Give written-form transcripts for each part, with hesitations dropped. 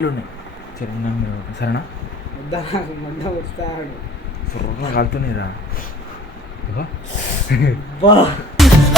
సరేనా కలుతున్నాయిరా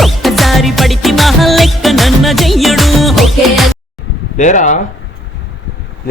ఒక్కసారి పడితే మహల్లెక్క నన్న చెయ్యడు లేరా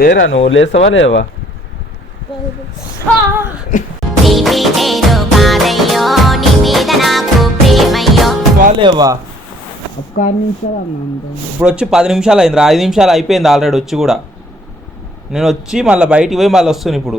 లేరా నువ్వు లేస్తావా లేవా లేవా ఇప్పుడు వచ్చి 10 నిమిషాలు అయింది 5 నిమిషాలు అయిపోయింది ఆల్రెడీ వచ్చి కూడా నేను వచ్చి మళ్ళీ బయటికి పోయి మళ్ళీ వస్తాను ఇప్పుడు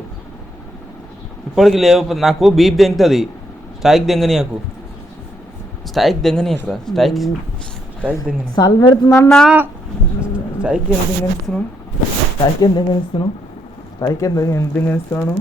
ఇప్పటికి లేవు నాకు బీప్ దెంగుతుంది స్ట్రైక్ దెంగనీయకు స్ట్రైక్ దెంగనీయకురా స్ట్రైక్ దెంగని సల్ పెడుతుందన్నా స్ట్రైక్ ఏం దెంగనిస్తున్నావు స్ట్రైక్ ఏం దెంగనిస్తున్నావు స్ట్రైక్ ఏం దెంగనిస్తున్నాను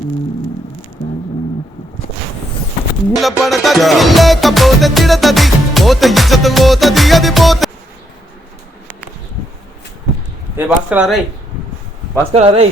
ఏ భాస్కర్ అరే భాస్కర్ అరే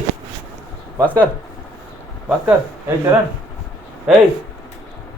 భాస్కర్ భాస్కర్ ఏ చరణ్ ఏయ్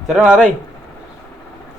చరణ్ అరే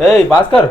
ఏయ్ భాస్కర్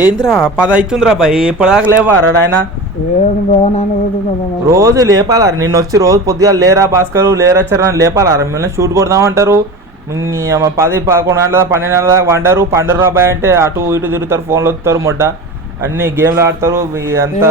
ఏంద్రా 10 అవుతుందిరా భయ్ ఎప్పటిదాకా లేవారా ఆయన రోజు లేపాలారా నిన్న వచ్చి రోజు పొద్దుగా లేరా భాస్కర్ లేరా చరణ్ లేపాలారా మిమ్మల్ని షూట్ కొడదామంటారు 10, 11 గంటల 12 గంటల దాకా వండరు పండరు రాబాయ్ అంటే అటు ఇటు తిరుగుతారు ఫోన్లు వస్తారు మొడ్డ అన్ని గేమ్లు ఆడతారు అంతా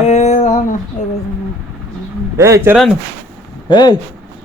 ఏ చరణ్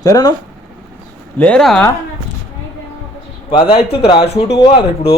చరణ్ లేరా 10 అవుతుందిరా షూట్ పోవాలి ఇప్పుడు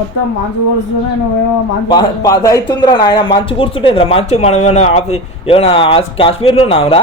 మొత్తం మంచు కూర్చున్నాయి 10 అవుతుందిరా నాయన మంచు కూర్చుంటేంద్రా మంచు మనం ఏమైనా కాశ్మీర్లో ఉన్నావురా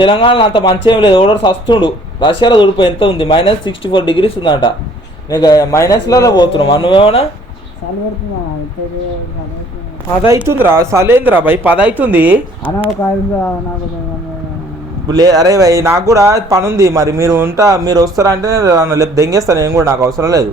తెలంగాణలో అంత మంచి ఏం లేదు ఓడర్ సస్తుండు రష్యాలో దుడిపోయి ఎంత ఉంది -64 degrees ఉందంట నీకు మైనస్లలో పోతున్నాం నువ్వేమన్నా 10 అవుతుందిరా సలేంద్రా భయ్ 10 అవుతుంది అరే భయ్ నాకు కూడా పని ఉంది మరి మీరు వస్తారంటే లేకపోతే దెంగేస్తాను నేను కూడా నాకు అవసరం లేదు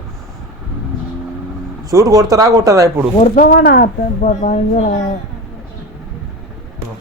షూట్ కొడతారా ఇప్పుడు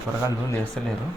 పొరగాళ్ళు చేస్తలేరు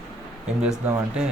ఏం చేస్తున్నామంటే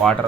వాటర్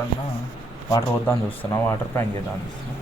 వద్దామని చూస్తున్నాం వాటర్ ప్రాంక్ చేద్దామని చూస్తున్నాం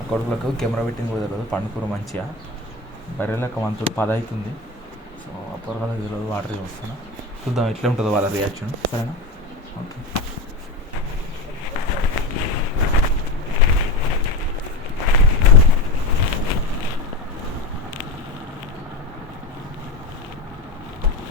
ఆ కొడుకులకు కెమెరా పెట్టింది కూడా తెలియదు పండుకూర మంచిగా బర్రెలకు 10 అవుతుంది సో ఆ పొరగాళ్ళకి తెలియదు వాటర్ చూస్తున్నాం చూద్దాం ఎట్లా ఉంటుందో వాళ్ళ రియాక్షన్ సరేనా ఓకే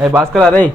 ఏ భాస్కర్ అరే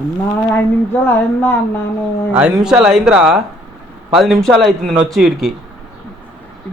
అన్నా 5 నిమిషాలు అయిందా అన్నాను 5 నిమిషాలు అయిందిరా 10 నిమిషాలు అవుతుంది నేను వచ్చి వీడికి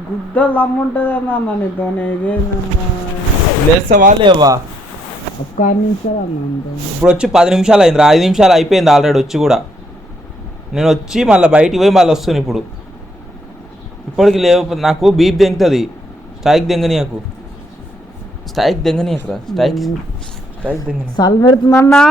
గుడ్డలు అమ్ముంటుంది అన్న నీతో లేస్తావా లేవా ఒక్క 5 నిమిషాలు అన్నా ఇప్పుడు వచ్చి 10 నిమిషాలు అయింది 5 నిమిషాలు అయిపోయింది ఆల్రెడీ వచ్చి కూడా నేను వచ్చి మళ్ళీ బయటికి పోయి మళ్ళీ వస్తాను ఇప్పుడు ఇప్పటికి లేవు నాకు బీప్ దెంగుతుంది స్ట్రైక్ దెంగనీయకు స్ట్రైక్ దెంగనీయకురా స్ట్రైక్ దెంగని సల్ పెడుతుందన్నా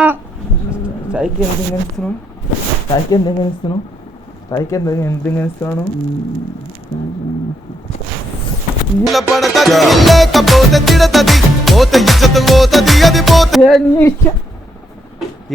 స్ట్రైక్ ఏం దెంగనిస్తున్నావు స్ట్రైక్ ఏం దెంగనిస్తున్నావు స్ట్రైక్ ఏం దెంగనిస్తున్నాను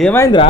ఏమైందిరా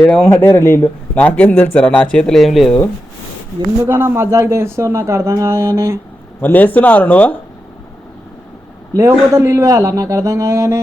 ఏడవమంటారా నీళ్ళు నాకేం తెలుసారా నా చేతిలో ఏం లేదు ఎందుకన్నా మజాక్ చేస్తావు నాకు అర్థం కాగానే మళ్ళీ వేస్తున్నావు నువ్వు లేకపోతే నీళ్ళు వేయాలా నాకు అర్థం కాగానే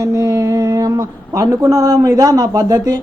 పండుకున్నా ఇదా నా పద్ధతి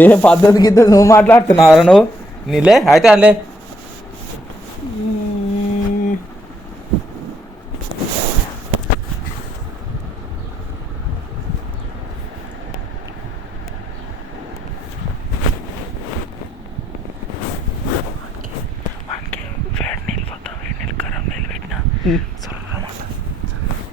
ఏ పద్ధతికి నువ్వు మాట్లాడుతున్నావురా నువ్వు నీలే అయితే అలే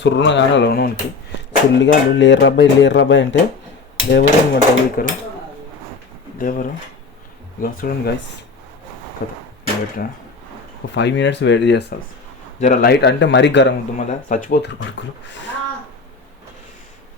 సుర్రున కానాలి మనకి సుల్లిగా లేరు రబ్బాయి అంటే లేవరు అనమాట ఇక్కడ లేవరు ఇక చూడండి గైస్ కదా పెట్టిన ఒక 5 minutes వెయిట్ చేస్తారు జర లైట్ అంటే మరీ గరం ఉంటుంది మళ్ళీ చచ్చిపోతారు కొడుకులు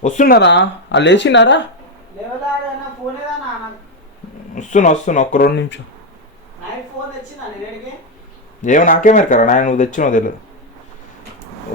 వస్తున్నారా లేచినారా వస్తున్నా ఒక్క 2 నిమిషం ఏమో నాకే మెరకరా నాయన నువ్వు తెచ్చినావు తెలియదు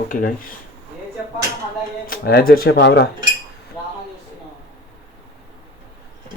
ఓకే గైస్ జర్సేపు ఆగురా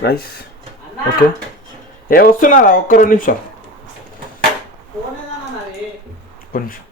గైస్ ఓకే ఏ వస్తున్నారా ఒక్క 2 నిమిషం ఒక్క నిమిషం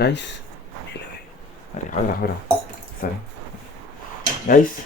గైస్. అరే ఆగరా సరే గైస్.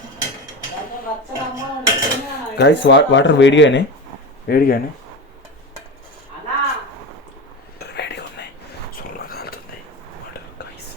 గైస్ వాటర్ వేడిగా ఉన్నాయి వేడిగా ఉన్నాయి సొల్లా కాలుతుంది వాటర్ గైస్.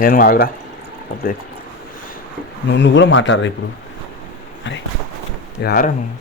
నేను ఆగరా అప్పుడే నువ్వు కూడా మాట్లాడరా ఇప్పుడు. అరే రారా నువ్వు.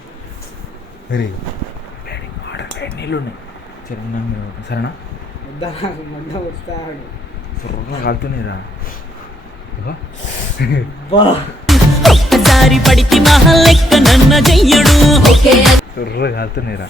వెరీ ఆర్డర్ వేడి నీళ్ళు ఉన్నాయి సరేనా. సొల్లా కాలుతున్నాయి రా. ఒక్కసారి పడికి మహల్లెక్క నన్న చెయ్యడు సొర్ర కాలుతున్నాయి రా.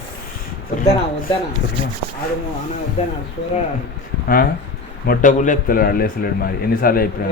మొట్ట కూడా చెప్తలేడు లేసలేడు మరి ఎన్నిసార్లు చెప్పినా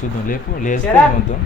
చూద్దాం లేపు లేస్తే మొత్తం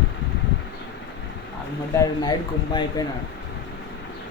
నైట్ గుమ్మ అయిపోయినాడు.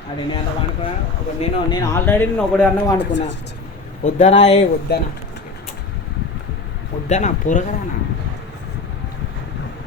అది నేను అనుకున్నాను నేను ఆల్రెడీ నేను ఒకటి అన్న అనుకున్నా. వద్దనా వద్దనా పూరగరానా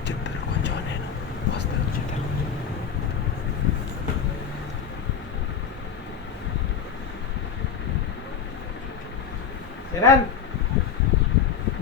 చెప్తారు కొంచెం నేను వస్తాను చెప్తారు.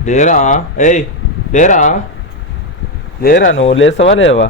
లేరా ఏయ్ లేరా లేరా నువ్వు లేస్తావా లేవా.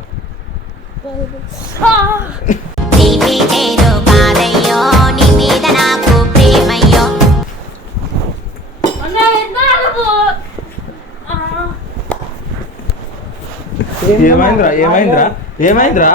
ఏమైందిరా ఏమైందిరా ఏమైందిరా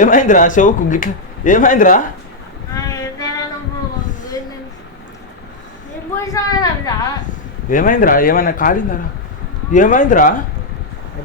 ఏమైందిరా చెవుకు గిట్ల ఏమైందిరా. ఏమైందిరా ఏమైనా కాలిందరా ఏమైందిరా.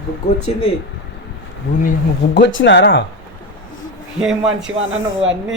బుగ్గు వచ్చింది. బుగ్గు వచ్చినారా. ఏం మనిషి అన్న నువ్వు అన్నీ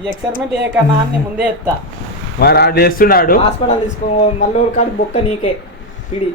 ఈ ఎక్స్పెరిమెంట్ ఏ కన్నా అన్ని ముందే చెప్తా. మరి ఆడు చేస్తున్నాడు హాస్పిటల్ తీసుకో మళ్ళీ కానీ బొక్క నీకే పిడి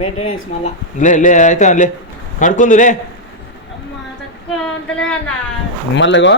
మెయింటెనెన్స్ మళ్ళా. లే అయితే లే కడుకుందు లే మళ్ళీగో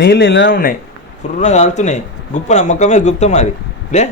నీళ్ళు ఇళ్ళనే ఉన్నాయి ఫుర్రగా కాలుతున్నాయి. గుప్ప మొక్క మీద గుప్తాం అది లే.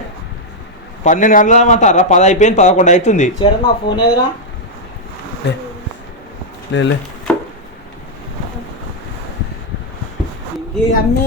12 గంటల మాత్రం 10 అయిపోయింది 11 అవుతుంది. సరే నా ఫోన్ ఎదురా లే అన్నీ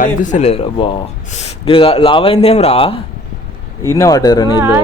కనిపిస్తలేరు బా లావ్ అయిందేం రా. ఇన్న పడ్డారా నీళ్ళు.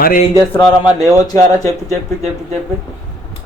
మరి ఏం చేస్తున్నారా మరి లేవచ్చు కారా చెప్పి చెప్పి చెప్పి చెప్పి.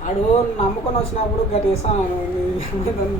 ఆడు నమ్ముకొని వచ్చినప్పుడు గట్టిస్తాను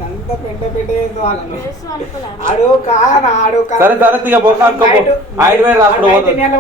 అంత పెంట పెట్టేది వాళ్ళను. ఆడు కానా ఆడు సరే సరే ఇక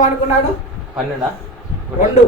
అనుకున్నాడు. 12 2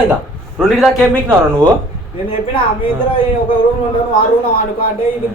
అయిందా 2 దాకా ఏం మీకున్నారా నువ్వు. నేను చెప్పిన మీ ఇద్దరు ఒక రూమ్ ఉంటాను ఆ రూమ్ అనుకో అంటే ఇది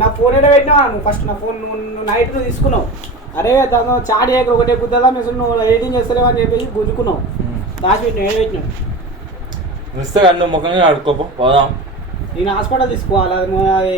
నా ఫోన్ ఏదో పెట్టినావా నువ్వు. ఫస్ట్ నా ఫోన్ నువ్వు నైట్ నువ్వు తీసుకున్నావు. అరే దాని చాట్ చేయక ఒకటే కుద్దలా మెసేజ్ నువ్వు ఎడిటింగ్ చేస్తలేవు అని చెప్పేసి గుంజుకున్నావు. దాచి పెట్టినావు ఏడు పెట్టినావు. మిస్తే కానీ నువ్వు ముఖంగా ఆడుకోపో పోదాం. నేను హాస్పిటల్ తీసుకోవాలి. అది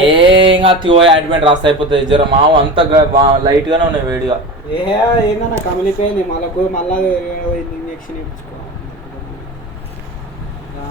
ఏం ఆయింట్మెంట్ రాస్తే అయిపోతుంది. జర మామ అంతా లైట్ గానే ఉన్నాయి వేడిగా. ఏందన్నా కమిలిపోయింది మళ్ళీ ఇంజక్షన్ వేయించుకోవాలి.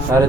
సరే